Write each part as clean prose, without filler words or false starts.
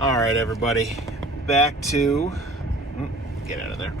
All right, everybody, back to get out of there.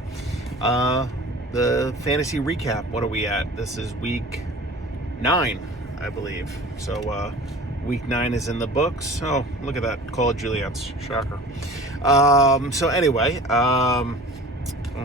The fantasy recap. What are we at? This is week 9, I believe. So week 9 is in the books. Oh, look at that! Call it Juliet's. Shocker. So anyway,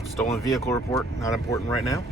stolen vehicle report. Not important right now.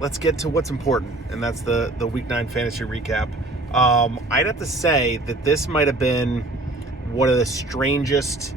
Let's get to what's important, and that's the week 9 fantasy recap. I'd have to say that this might have been one of the strangest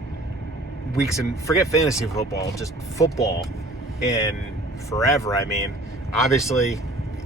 weeks in, forget fantasy football, just football in forever. I mean, obviously,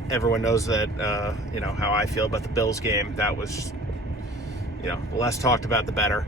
everyone knows that, how I feel about the Bills game. That was, the less talked about, the better.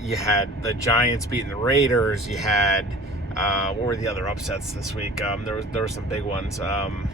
You had the Giants beating the Raiders. You had, what were the other upsets this week? There were some big ones. Now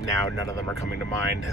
none of them are coming to mind.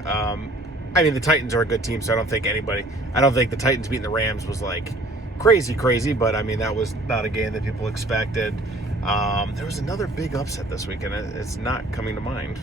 I mean, the Titans are a good team, so I don't think the Titans beating the Rams was like crazy, but I mean, that was not a game that people expected. There was another big upset this week, and it's not coming to mind.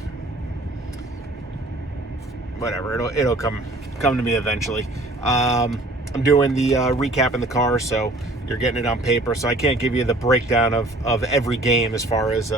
Whatever, it'll come to me eventually. I'm doing the recap in the car, so you're getting it on paper, so I can't give you the breakdown of every game as far as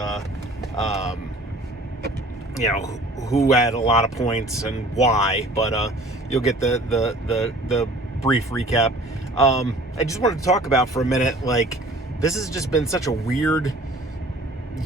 who had a lot of points and why, but you'll get the brief recap. I just wanted to talk about for a minute, like, this has just been such a weird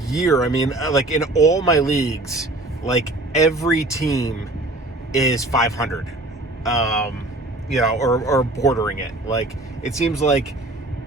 year. I mean, like, in all my leagues, like, every team is 500, or bordering it. Like, it seems like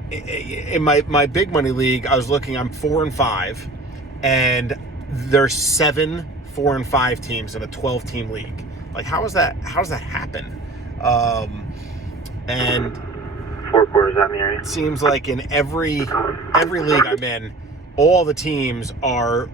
in my big money league, I was looking, I'm 4-5, and there's 7 4-5 teams in a 12-team league. Like, how does that happen? And 4 quarters out in the area. It seems like in every league I'm in, all the teams are,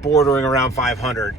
bordering around 500.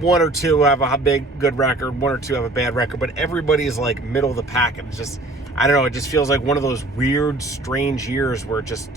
One or two have a good record, one or two have a bad record, but everybody is like middle of the pack, and it's just, I don't know, it just feels like one of those weird, strange years where just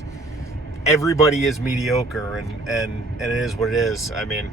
everybody is mediocre, and it is what it is. I mean,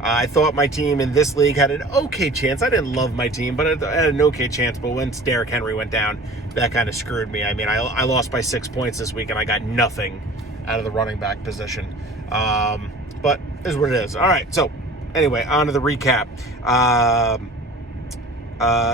I thought my team in this league had an okay chance. I didn't love my team, but I had an okay chance. But once Derrick Henry went down, that kind of screwed me. I mean, I lost by 6 points this week, and I got nothing out of the running back position. But it is what it is. All right, so anyway, on to the recap.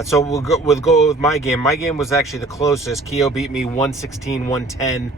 So we'll go with my game. My game was actually the closest. Keo beat me 116-110.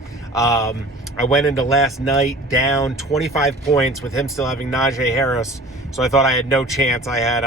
I went into last night down 25 points with him still having Najee Harris, so I thought I had no chance. I had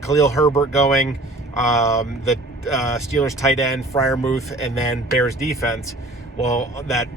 Khalil Herbert going, the Steelers tight end, Freiermuth, and then Bears defense. Well, that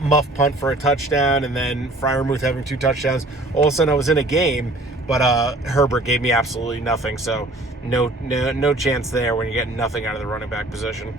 muff punt for a touchdown, and then Freiermuth having 2 touchdowns. All of a sudden, I was in a game, but Herbert gave me absolutely nothing. So no chance there when you're getting nothing out of the running back position.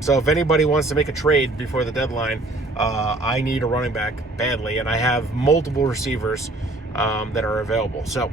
So if anybody wants to make a trade before the deadline, I need a running back badly, and I have multiple receivers that are available. So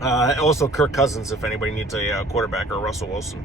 also Kirk Cousins if anybody needs a quarterback, or Russell Wilson.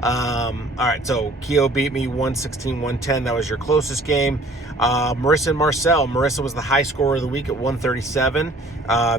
All right, so Keo beat me 116-110. That was your closest game. Marissa and Marcel. Marissa was the high scorer of the week at 137,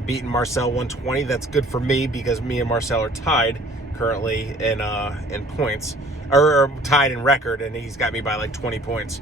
beating Marcel 120. That's good for me because me and Marcel are tied currently in points, or tied in record, and he's got me by like 20 points.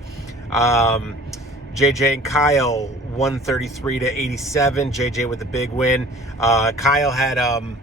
JJ and Kyle 133-87. JJ with the big win. Kyle had a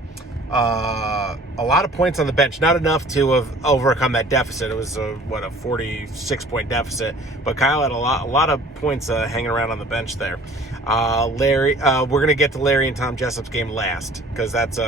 lot of points on the bench, not enough to have overcome that deficit. It was a 46-point deficit, but Kyle had a lot of points hanging around on the bench there. Larry, we're gonna get to Larry and Tom Jessup's game last because that's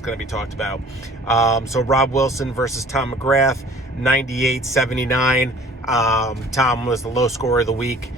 gonna be talked about. So Rob Wilson versus Tom McGrath, 98-79. Tom was the low scorer of the week.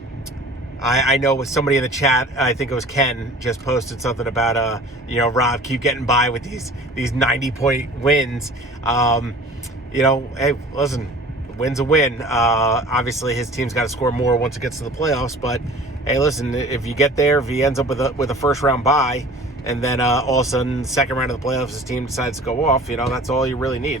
I know with somebody in the chat, I think it was Ken, just posted something about, Rob, keep getting by with these 90-point wins. Hey, listen, win's a win. Obviously, his team's got to score more once it gets to the playoffs. But, hey, listen, if you get there, if he ends up with a first-round bye, and then all of a sudden, second round of the playoffs, his team decides to go off, that's all you really need.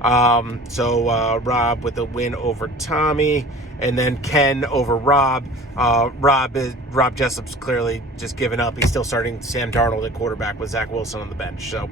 So Rob with a win over Tommy, and then Ken over Rob. Rob Jessup's clearly just given up. He's still starting Sam Darnold at quarterback with Zach Wilson on the bench. So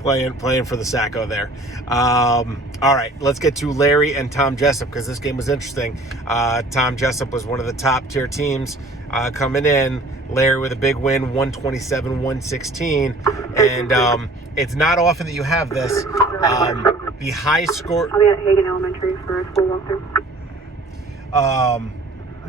playing for the Sacco there. All right, let's get to Larry and Tom Jessup, because this game was interesting. Tom Jessup was one of the top tier teams coming in. Larry with a big win, 127-116. And it's not often that you have this. The high score... I'll be at Hagen Elementary for a school walkthrough.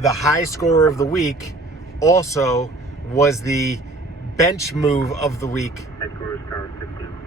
The high scorer of the week also was the bench move of the week.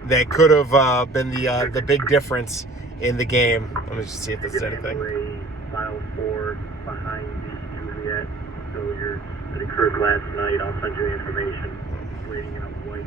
That could have been the big difference in the game. Let me just see if there's anything. File 4 behind the Juliet. So it occurred last night. I'll send you the information. Waiting in a white.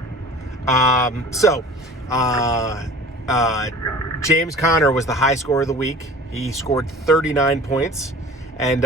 James Conner was the high scorer of the week. He scored 39 points. And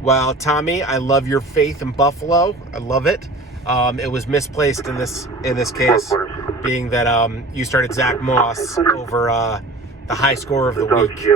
while Tommy, I love your faith in Buffalo. I love it. It was misplaced in this case, being that you started Zach Moss over the high scorer of the week,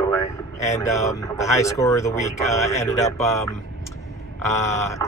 and the high scorer of the week ended up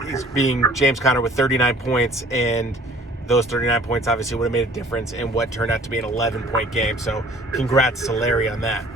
he's being James Conner with 39 points, and those 39 points obviously would have made a difference in what turned out to be an 11-point game. So congrats to Larry on that.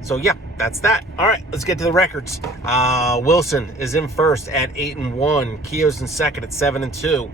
So yeah, that's that. All right, let's get to the records. Wilson is in first at 8-1. Keo's in second at 7-2.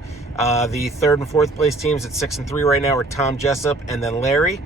The third and fourth place teams at 6-3 right now are Tom Jessup and then Larry.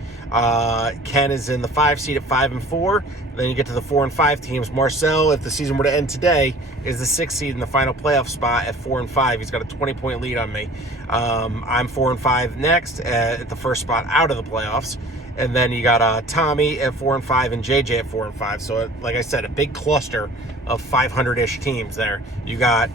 Ken is in the 5 seed at 5-4. Then you get to the 4 and 5 teams. Marcel, if the season were to end today, is the 6th seed in the final playoff spot at 4-5. He's got a 20-point lead on me. I'm 4 and 5 next at the first spot out of the playoffs. And then you got Tommy at 4 and 5 and JJ at 4 and 5. So, like I said, a big cluster of 500-ish teams there. You got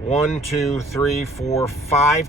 5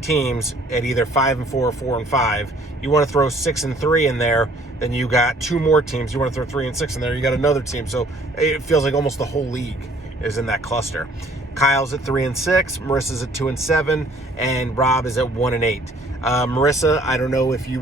teams at either 5 and 4 or 4 and 5. You want to throw 6 and 3 in there, then you got 2 more teams. You want to throw 3 and 6 in there, you got another team. So it feels like almost the whole league is in that cluster. Kyle's at 3 and 6, Marissa's at 2 and 7, and Rob is at 1 and 8. Marissa, I don't know if you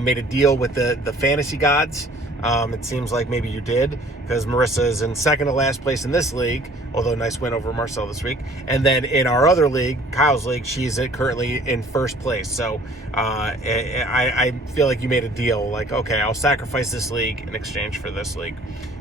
made a deal with the fantasy gods. It seems like maybe you did, because Marissa is in second to last place in this league, although nice win over Marcel this week. And then in our other league, Kyle's league, she's currently in first place. So I feel like you made a deal, like, okay, I'll sacrifice this league in exchange for this league.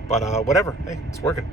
But whatever, hey, it's working.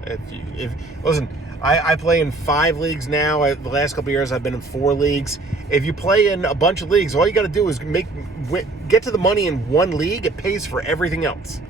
Listen, I play in 5 leagues now. The last couple of years, I've been in 4 leagues. If you play in a bunch of leagues, all you got to do is get to the money in one league. It pays for everything else.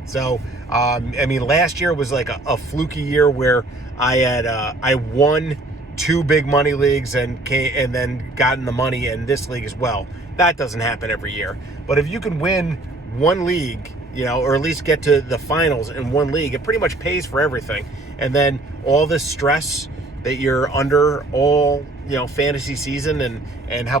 So, last year was like a fluky year where I won 2 big money leagues and then gotten the money in this league as well. That doesn't happen every year. But if you can win one league, or at least get to the finals in one league, it pretty much pays for everything. And then all this stress that you're under all, fantasy season and how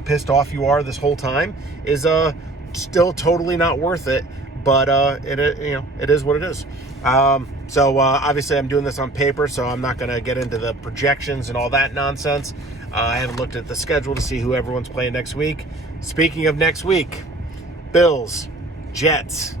pissed off you are this whole time is still totally not worth it. But it is what it is. So obviously I'm doing this on paper, so I'm not going to get into the projections and all that nonsense. I haven't looked at the schedule to see who everyone's playing next week. Speaking of next week, Bills, Jets,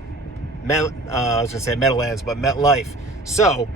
I was going to say Meadowlands, but MetLife. So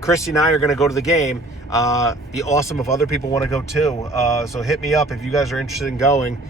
Christy and I are going to go to the game. Be awesome if other people want to go too. So hit me up if you guys are interested in going.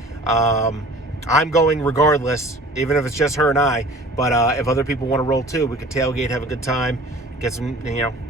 I'm going regardless, even if it's just her and I. But if other people want to roll too, we could tailgate, have a good time, get some,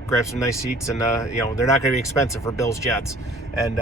grab some nice seats, and they're not going to be expensive for Bills Jets, and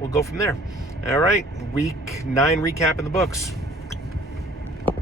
we'll go from there. All right, week 9 recap in the books.